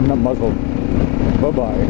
I'm not muzzled. Bye-bye.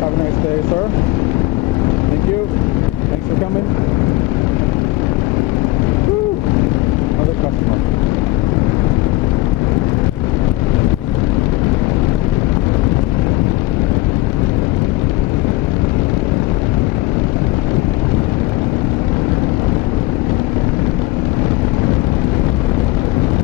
Have a nice day, sir. Thank you. Thanks for coming. Woo! Another customer.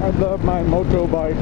I love my moto bike.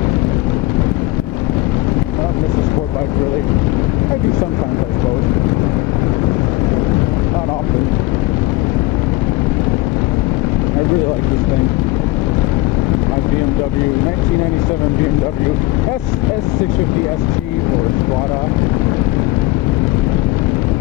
I don't miss a sport bike really. I do sometimes, I suppose. Not often. I really like this thing. My BMW, 1997 BMW S650 ST or Strada.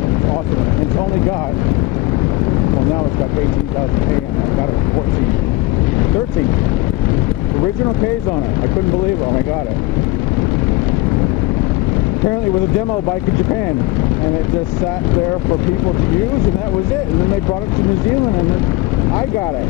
It's awesome. It's only got, well now it's got 18,000 K on it. I got it for 13. Original K's on it. I couldn't believe it when I got it. Apparently it was a demo bike in Japan, and it just sat there for people to use, and that was it. And then they brought it to New Zealand, and then I got it.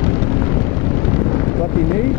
Lucky me.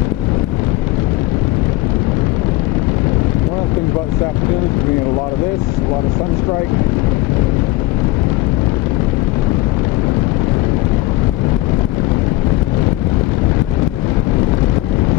One of the things about this afternoon is we get a lot of this, a lot of sunstrike.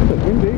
It's windy.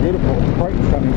Beautiful, bright and sunny. You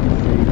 can see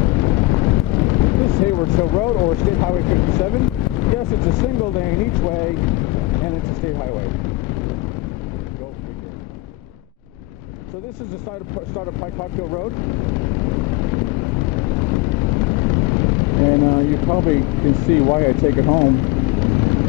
this Hayward Hill Road or State Highway 57. Yes, it's a single lane each way, and it's a state highway. Go figure. So this is the start of Pike Hill Road, and you probably can see why I take it home.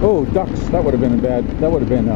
Oh, ducks! That would have been bad. That would have been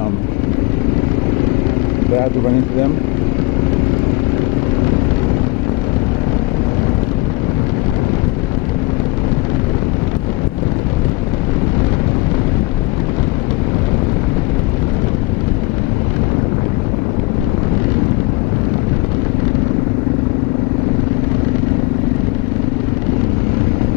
bad to run into them.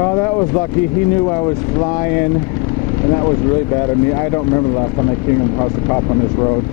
Oh, that was lucky. He knew I was flying, and that was really bad of me. I don't remember the last time I came across a cop on this road.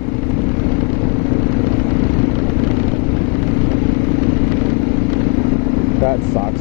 That sucks.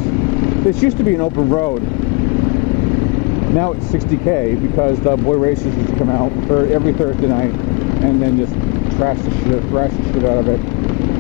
This used to be an open road. Now it's 60K because the boy racers used to come out for every Thursday night and then just thrash the shit out of it.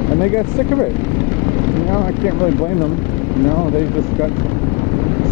And they got sick of it. You know, I can't really blame them. You know, they just got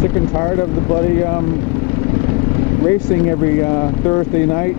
sick and tired of the bloody racing every Thursday night,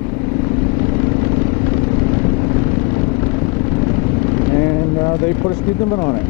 and they put a speed limit on it.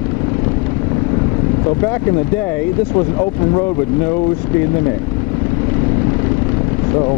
So back in the day, this was an open road with no speed limit. So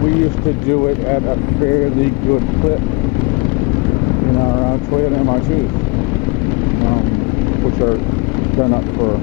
we used to do it at a fairly good clip in our Toyota MR2s, which are done up for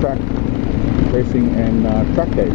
track racing and track days.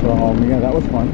So yeah, that was fun.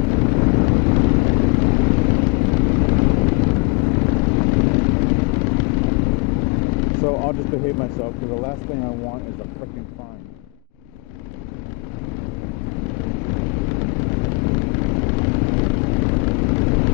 So I'll just behave myself because the last thing I want is a freaking fine.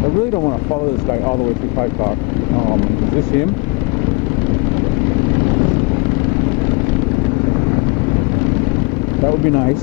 I really don't want to follow this guy all the way through Pike Park. Is this him? That would be nice.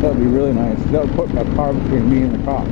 That would be really nice. That would put a car between me and the cop.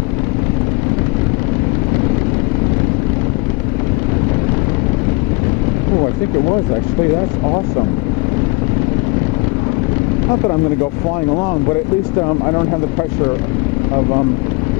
Oh, I think it was actually. That's awesome. Not that I'm going to go flying along, but at least I don't have the pressure of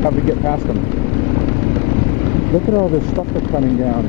having to get past them. Look at all this stuff they're cutting down.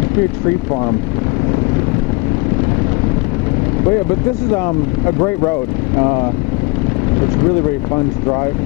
Must be a tree farm. But yeah, but this is a great road. It's really, really fun to drive.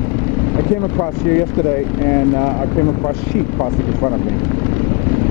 I came across here yesterday, and I came across sheep crossing in front of me,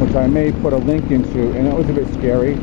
which I may put a link into, and it was a bit scary.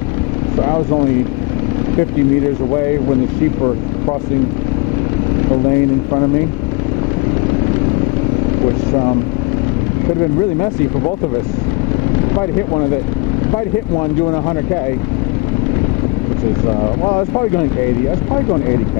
So I was only 50 meters away when the sheep were crossing the lane in front of me, which Could have been really messy for both of us. If I'd hit one doing 100K, which is, well, I was probably going 80. I was probably going 80K.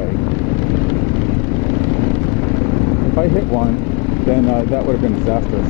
If I hit one, then that would have been disastrous.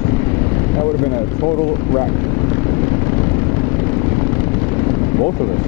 That would have been a total wreck. Both of us.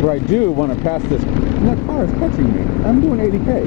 Where I do want to pass this, and that car is catching me. I'm doing 80K.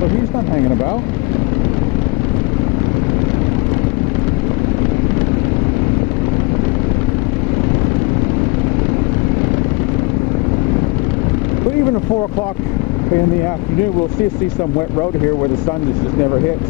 So he's not hanging about. But even at 4 o'clock in the afternoon, we'll see some wet road here where the sun just never hits.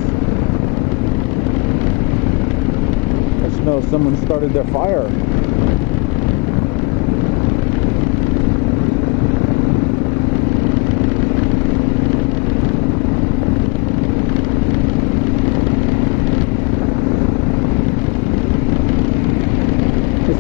I smell someone started their fire.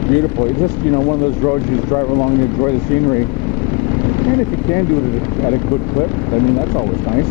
Beautiful. It's just, you know, one of those roads you just drive along and enjoy the scenery. And if you can do it at a good clip, I mean, that's always nice.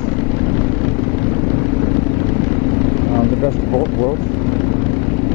The best of both worlds.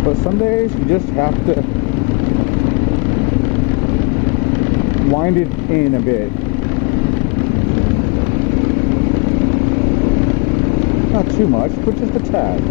But some days you just have to wind it in a bit. Not too much, but just a tad.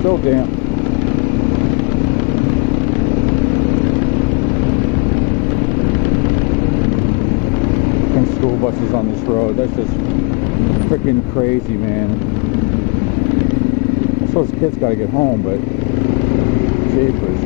Still damp. And school buses on this road. That's just freaking crazy, man. I suppose kids gotta get home, but jeepers.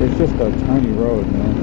It's just a tiny road, man.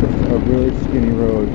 Just a really skinny road.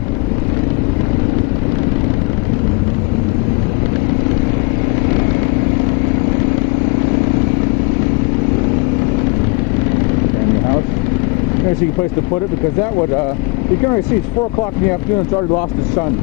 Interesting place to put it, because that would, you can already see it's 4 o'clock in the afternoon, it's already lost the sun.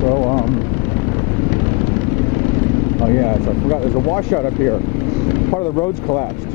So, oh yeah, so I forgot, there's a washout up here. Part of the road's collapsed.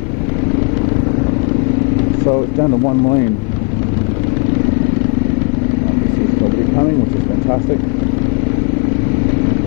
So it's down to one lane. You see nobody coming, which is fantastic.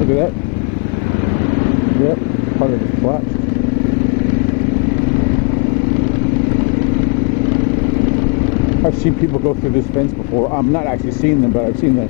Look at that. Yep, part of it collapsed. I've seen people go through this fence before. I'm not actually seeing them, but I've seen the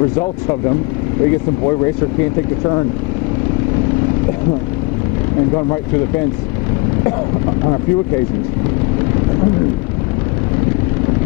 results of them. They get some boy racer, can't take the turn, and gone right through the fence on a few occasions.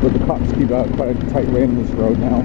But the cops keep out quite a tight rein on this road now.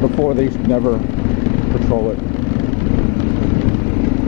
Before they used to never patrol it.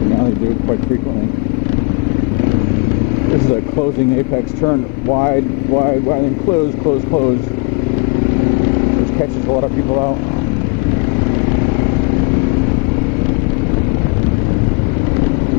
Now they do it quite frequently. This is a closing apex turn, wide, and close, which catches a lot of people out.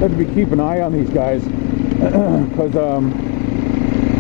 Have to keep an eye on these guys, because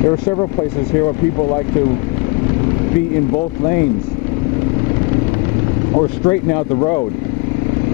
there are several places here where people like to be in both lanes or straighten out the road,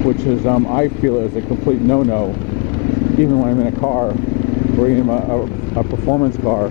which is I feel is a complete no-no. Even when I'm in a car or in a performance car,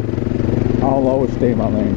I'll always stay in my lane.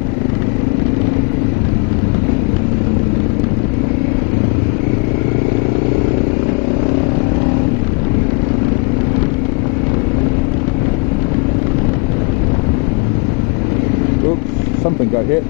Oops, something got hit.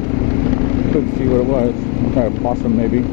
Couldn't see what it was. Some kind of possum, maybe.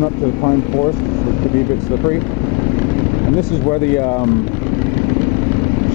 Up to the pine forest, which could be a bit slippery, and this is where the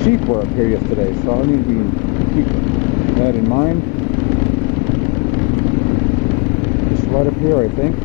sheep were up here yesterday, so I need to keep that in mind. Just right up here, I think.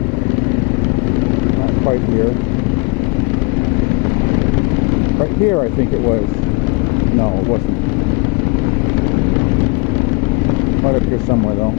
Not quite here. Right here, I think it was. No, it wasn't. Right up here somewhere, though.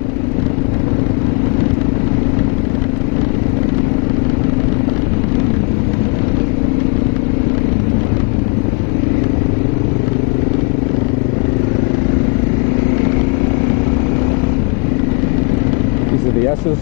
These are the S's.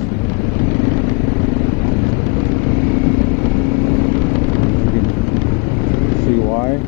Why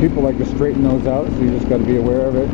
people like to straighten those out, so you just got to be aware of it.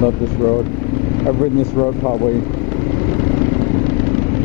Love this road. I've ridden this road probably,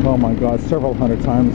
oh my God, several hundred times.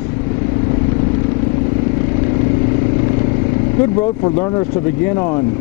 Good road for learners to begin on.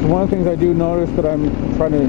So one of the things I do notice that I'm trying to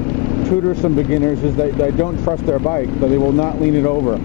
tutor some beginners is that they don't trust their bike, that they will not lean it over.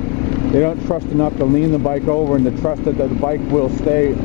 They don't trust enough to lean the bike over and to trust that the bike will stay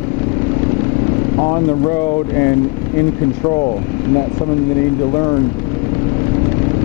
on the road and in control. And that's something they need to learn.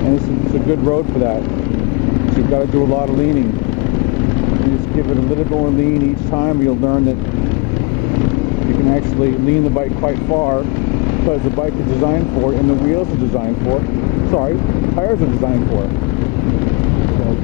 And it's a good road for that. So you've got to do a lot of leaning. You just give it a little more lean each time. You'll learn that you can actually lean the bike quite far because the bike is designed for it and the wheels are designed for it. Sorry, tires are designed for it. So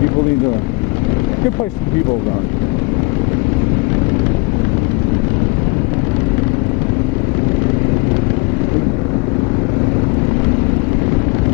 people need to learn. Good place for people to learn.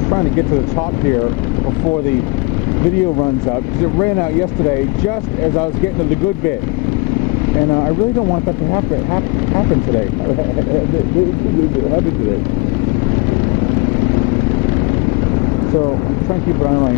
Trying to get to the top here before the video runs out, because it ran out yesterday just as I was getting to the good bit, and I really don't want that to happen today. So I'm trying to keep it on my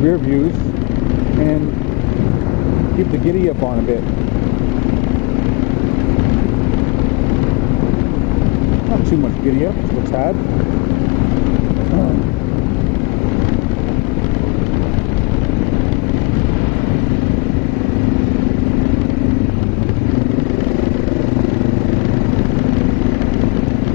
rear views and keep the giddy up on a bit. Not too much giddy up, just a tad.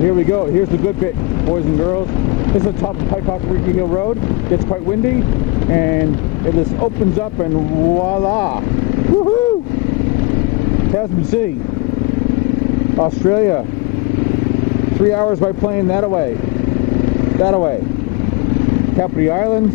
Here we go. Here's the good bit, boys and girls. This is the top of Pikeoff-Ricky Hill Road. It's quite windy, and it just opens up, and voila! Woohoo! Tasman City, Australia. 3 hours by plane that away. That away. Capri Island.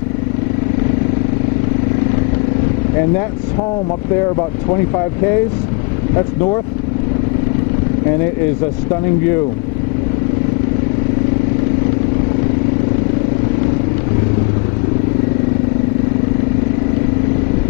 And that's home up there about 25 Ks. That's north. And it is a stunning view.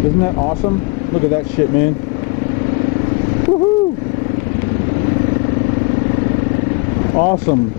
Isn't that awesome? Look at that shit, man. Woohoo! Awesome.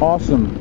Awesome.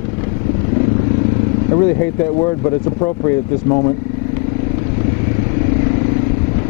I really hate that word, but it's appropriate at this moment.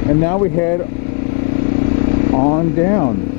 And now we head on down.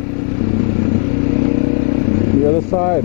The other side.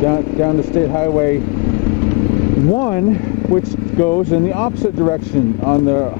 Down to State Highway 1, which goes in the opposite direction on the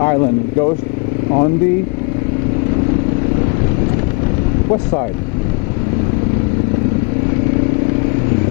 island. It goes on the west side.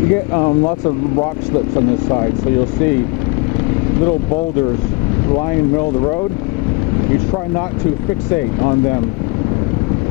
You get lots of rock slips on this side, so you'll see little boulders lying in the middle of the road. You try not to fixate on them,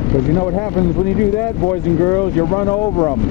because you know what happens when you do that, boys and girls. You run over them,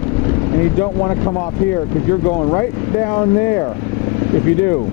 and you don't want to come off here because you're going right down there if you do.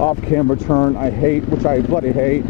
Off-camber turn I hate, which I bloody hate,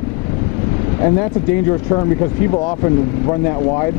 and that's a dangerous turn because people often run that wide,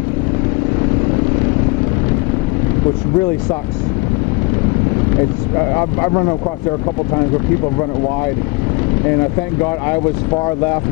which really sucks. I've run across there a couple times where people have run it wide, and I thank God I was far left,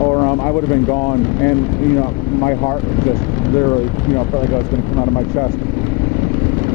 or I would have been gone. And you know, my heart just literally, you know, felt like I was going to come out of my chest.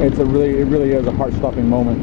It really is a heart-stopping moment.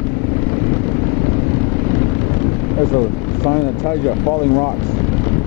There's a sign that tells you falling rocks.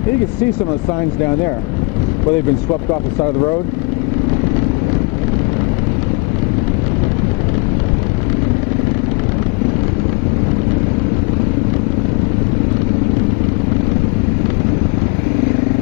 You can see some of the signs down there where they've been swept off the side of the road.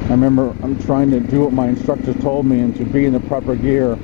I remember I'm trying to do what my instructors told me and to be in the proper gear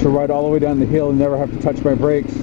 to ride all the way down the hill and never have to touch my brakes.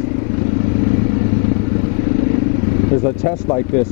There's a test like this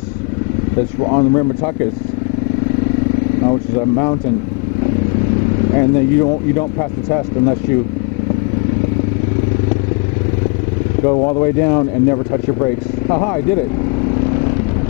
that's on the Rimatuckas, which is a mountain, and then you don't pass the test unless you go all the way down and never touch your brakes. Haha, I did it.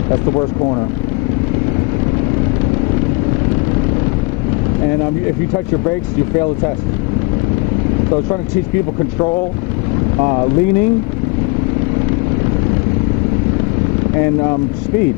That's the worst corner. And if you touch your brakes, you fail the test. So I was trying to teach people control, leaning, and speed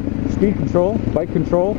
control, bike control.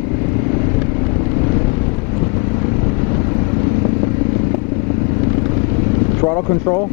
Throttle control,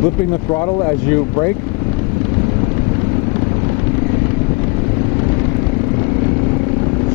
flipping the throttle as you brake.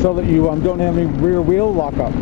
So that you don't have any rear wheel lockup.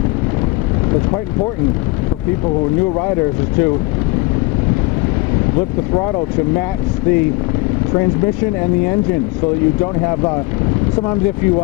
It's quite important for people who are new riders is to lift the throttle to match the transmission and the engine, so that you don't have. Sometimes if you're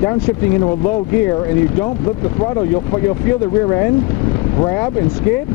downshifting into a low gear and you don't blip the throttle, you'll feel the rear end grab and skid.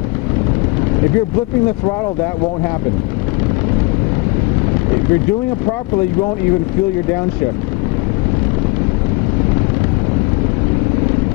If you're blipping the throttle, that won't happen. If you're doing it properly, you won't even feel your downshift.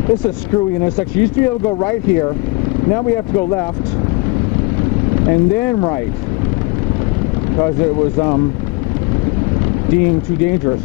This is a screwy intersection. You used to be able to go right here. Now we have to go left and then right because it was deemed too dangerous.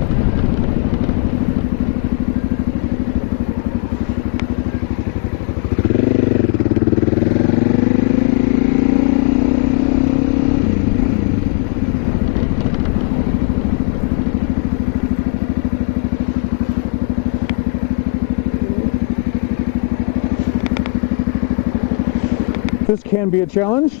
This can be a challenge.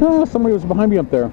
Oh, somebody was behind me up there.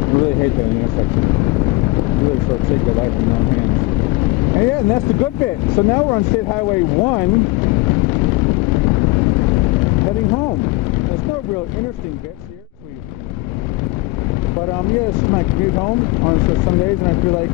I really hate that intersection. Really sort of take your life in your own hands. And yeah, and that's the good bit. So now we're on State Highway 1 heading home. There's no real interesting bits here. But yeah, this is my commute home on some days, and I feel like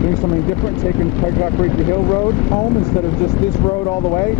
doing something different, taking Peglock Creek the Hill Road home instead of just this road all the way.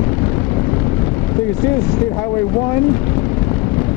So you see this is State Highway 1,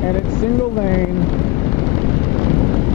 and it's single lane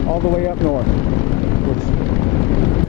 all the way up north, which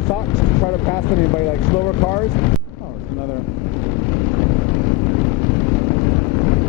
sucks to try to pass anybody like slower cars. Oh, there's another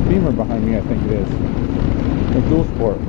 Beamer behind me, I think it is. A dual sport.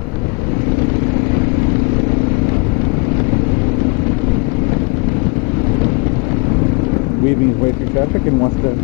Weaving his way through traffic and wants to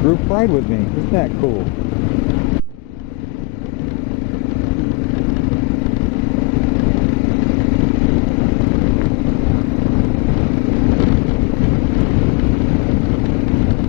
group ride with me. Isn't that cool?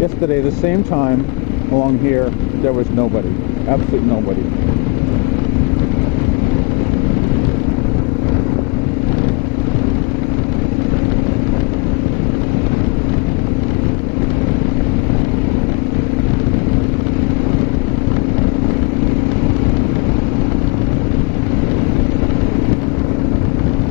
Yesterday, the same time along here, there was nobody. Absolutely nobody.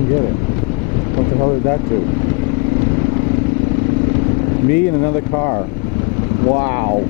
don't get it. What the hell did that do? Me and another car. Wow.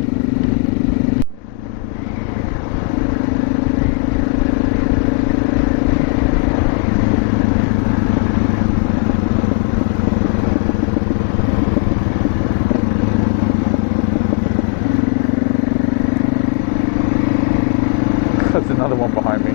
There's another one behind me.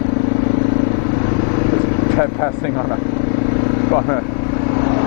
Just passing on a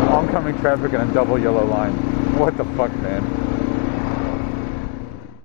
oncoming traffic in a double yellow line. What the fuck, man?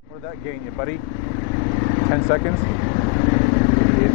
What did that gain you, buddy? 10 seconds? Idiot.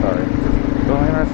Sorry.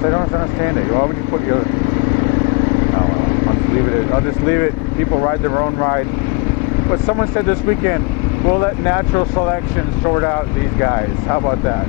I don't understand it. Why would you put your... Oh, well, I'll just leave it. I'll just leave it. People ride their own ride. But someone said this weekend, we'll let natural selection sort out these guys. How about that?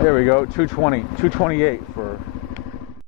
There we go, 220, 228 for